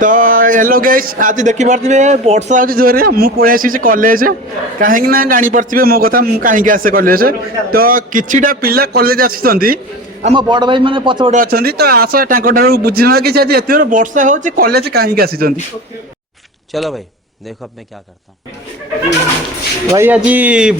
तो hello guys आज देखि पार्थिबे वर्षा होची जोरे मु पळे आसी कॉलेज काहे ना जानि पार्थिबे मो कथा मु काहे आसे कॉलेज तो किछिटा पिला कॉलेज आसीचंदी आम बड़ भाई माने पछबडे अछंदी तो आशा टांकोटारू बुझिना कि आज एते वर्षा होची कॉलेज काहे आसीचंदी। चलो भाई देखो अब मैं क्या करता हूँ। भाई आज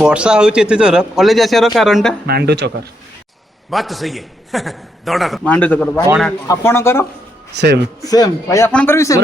वर्षा होची एते जोर कॉलेज आसीर कारणटा मांडू चकर बात तो सही है दौड़ा मांडू चकर भाई आपणकर सेम सेम भाई आपणकर भी सेम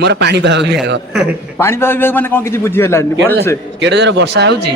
मोर पानी पाग विभाग पानी विभाग माने कोन किछि बुझि हेलानी भलसे केडे जरा वर्षा होउची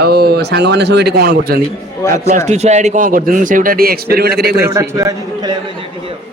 आउ सांग माने सब एठी कोन करचंदी आ प्लस 2 छुआ एठी कोन करचंदी सेउटा डी एक्सपेरिमेंट करिए गइछि।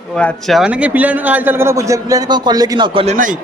ओ अच्छा माने कि पिलाने हाल चाल करा बुझे पिलाने कोन करले कि न करले नाही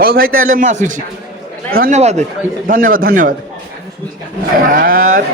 हो भाई ताले म आसुची धन्यवाद धन्यवाद धन्यवाद।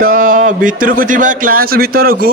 तो भीतर को जीवा क्लास भीतर को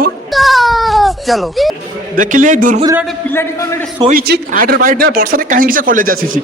चलो देखिले दुर्बुद्रा पिलाटी कोन सोईची आडर बाइट वर्षा रे काहे कि कॉलेज आसीची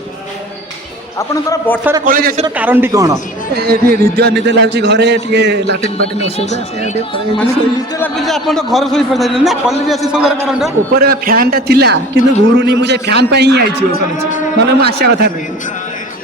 आपनकर वर्षा रे कॉलेज आसीर कारण टी कोन एटी निद्रा निद्रा लागछि घरे टिके लाटिन पाटिन असुविधा से टिके माने निद्रा लागछि आपन तो घर सोई पड़थाय ना कॉलेज आसी सबरा कारण टा ऊपर फैन टा थिला किंतु घुरुनी मुझे फैन पे ही आइछि कॉलेज माने मु आशा कथा नै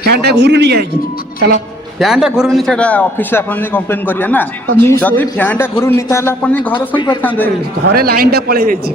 फैन टा घुरुनी आइछि चलो फैन टा घुरुनी छडा ऑफिस आपन कंप्लेन करिया ना जदी फैन टा घुरुनी ताले आपन घर सोई पड़थांदे घरे लाइन टा पळे जाइछि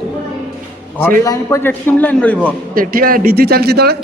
घरे लाइन पर जेटिम लाइन रहिबो एठी डीजी चलछि तळे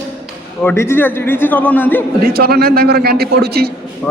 ओ डीजी चलो नांदी डी चलो ना तांगर गांडी पडुछि।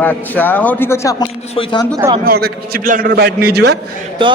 अच्छा हो ठीक अच्छे आपन सोई थांतु तो आमे अलग किछि पिलांडर बाइट नै जिवे तो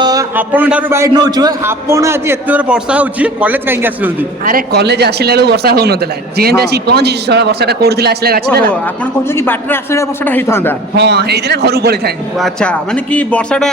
आपन डार बाइट नौछु आपन आज एते वर्षा होछि कॉलेज काहे आसिलंदी अरे कॉलेज आसिला लो वर्षा हो नतला जेन आसी पहुंची सळा वर्षाटा कोडथिला आसिला गाछि ना आपन कहले कि बाटरे आसिला वर्षाटा हेइ थांदा हां हेइ दिना घरु पळि थाइ। अच्छा माने कि वर्षाटा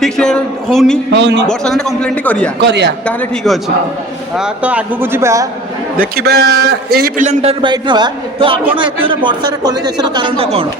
ठीक से होउनी वर्षा ने कंप्लेंट करिया ताहले ठीक अछि तो आगु को जिबा देखिबा एही पिलांडर बाइट नबा तो आपन एते वर्षा रे कॉलेज आसिला कारणटा कोन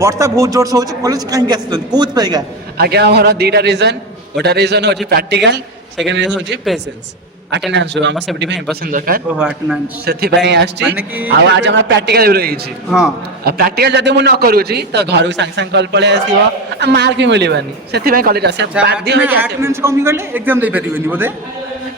वर्षा बहुत जोर से होची कॉलेज काहे आसिलंदी कोथ पाएगा आगे हमरा दीटा रीजन ओटा रीजन होची प्रैक्टिकल सेकंड रीजन होची प्रेजेंस अटेंडेंस हम 75% दरकार ओहो अटेंडेंस सेथि पई आछी आ आज हमरा प्रैक्टिकल भी रही हां प्रैक्टिकल जदि मु न करूची तो घर को संग संग कॉल पळे आसीबो आ मार्क भी मिलिबानी सेथि पई कॉलेज आसे बाध्य होई अटेंडेंस कमी गले एग्जाम दे परिबनी बोले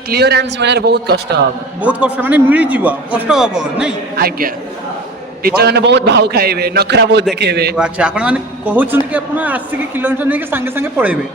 क्लियरेंस माने बहुत कष्ट हबो बहुत कष्ट माने मिली जीव कष्ट हबो नै आज्ञा टीचर माने बहुत भाव खाइबे नखरा बहुत देखेबे। अच्छा आपण माने कहउछन कि आपण आसी के किलोमीटर नै के संगे संगे पळेबे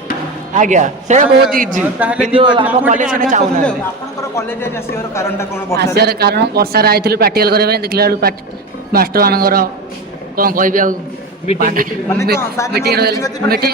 आज्ञा से बहुत इजी किंतु हम कॉलेज ने चाहू ना आपनकर कॉलेज आज आसीर कारणटा कोन वर्षा आसियार कारण वर्षा रे आइथिलु प्रैक्टिकल करे देखला मास्टर मानकर कोन कहबी आ मीटिंग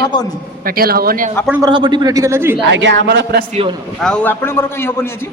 हबनी प्रैक्टिकल हबनी आपनकर हबटी प्रैक्टिकल अछि आज्ञा हमरा पूरा सियोर आ आपनकर कहीं हबनी अछि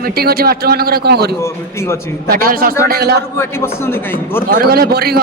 मीटिंग अछि मास्टर मानकर कोन करियो मीटिंग अछि प्रैक्टिकल सस्पेंड हेगला को एठी बससंदी कहीं घर गले बोरिंग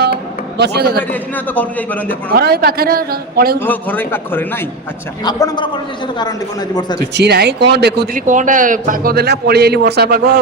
बसिया ना तो घर जाई परंदी आपण घर ए पाखरे पळे घर ए पाखरे नाही अच्छा आपनकर कॉलेज आसीर कारण कोन आज वर्षा किछि नाही कोन देखुतली कोनटा पाको देला पळी आइली वर्षा पाको आ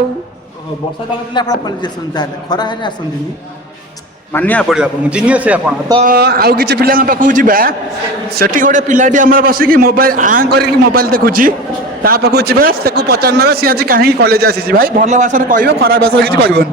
वर्षा पाको देला आपण कॉलेज आसन ताले खरा हेले आसंदी मानिया पड़ो आपन जीनियस है आपन तो आउ किछि पिला पाखु जिबा सेठी गोटे पिलाटी हमर बसी कि मोबाइल आं करी कि मोबाइल देखुची ता पाखु जिबा ताकू पचारनबा सी आज काहे कॉलेज आसी भाई भलो भाषा रे कहबो खराब भाषा रे किछि कहबोन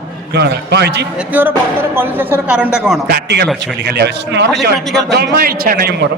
कहिछि एते और बर्षा कॉलेज आसर कारणटा कोन प्रैक्टिकल अछि बोली खाली आस नर जमा इच्छा नै मोर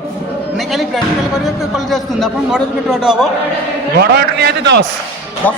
नै खाली प्रैक्टिकल करियो कॉलेज आस्तुन आपन घर केट वाट हबो घर नियाति 10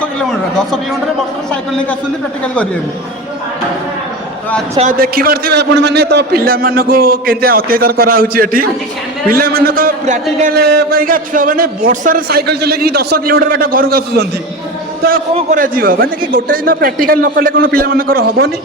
किलोमीटर बस साइकिल लेके आसुन प्रैक्टिकल करियो तो अच्छा देखि पारथिबे आपण माने तो पिला माने को केते अत्याचार करा होची एठी पिला माने को प्रैक्टिकल पाइका छुआ माने वर्षा रे साइकिल चले कि 10 किलोमीटर बाट घर को आसुचंती तो कोन करा जीव माने कि गोटे दिन प्रैक्टिकल न करले कोन पिला माने कर हबोनी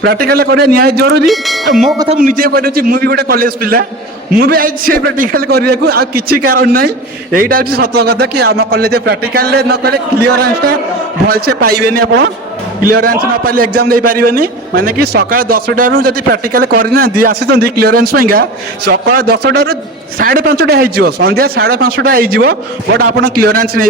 प्रैक्टिकल करे न्याय जरूरी तो मो कथा मु निजे कहदोची मु भी गोटे कॉलेज पिला मु भी आज से प्रैक्टिकल करिया को आ किछि कारण नै एइटा होची सत्य कथा कि हम कॉलेज प्रैक्टिकल न करे क्लियरेंस ता भल से पाइबेनी आपण क्लियरेंस न पाइले एग्जाम दे पारिबेनी माने कि सकाळ 10टा रु जति प्रैक्टिकल करिना दि आसीतंदी क्लियरेंस पैगा सकाळ 10टा रु 5:30 होई जिवो संध्या 5:30 होई जिवो बट आपण क्लियरेंस नै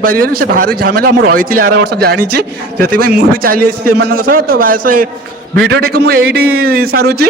पारिबेनी से भारी झमेला मु रहिथिले आरा वर्ष जानि छि सेति पई मु भी चाली आसी मानक सह तो बास वीडियो टेक मु एडी सारुची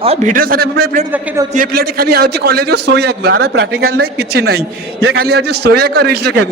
और वीडियो सारे प्लेट देखे दो ये प्लेट खाली आउची कॉलेज सोया को अरे प्रैक्टिकल नै किछि नै ये खाली आउची सोया को रील्स देखा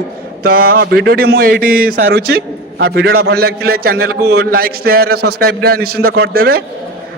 तो वीडियो टी मु एडी सारुची आ वीडियोटा भल लागथिले चैनल को लाइक शेयर सब्सक्राइब निश्चित कर देबे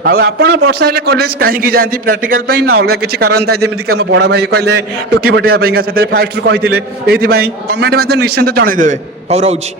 आपण वर्षा हेले कॉलेज कहीं जाती प्रैक्टिकल ना अलग किसी कारण था जमीक आम बड़ भाई कहले टोकी पटेगा से फास्ट कही कमेंट निश्चिंत जनईदेवे। हौ रोच।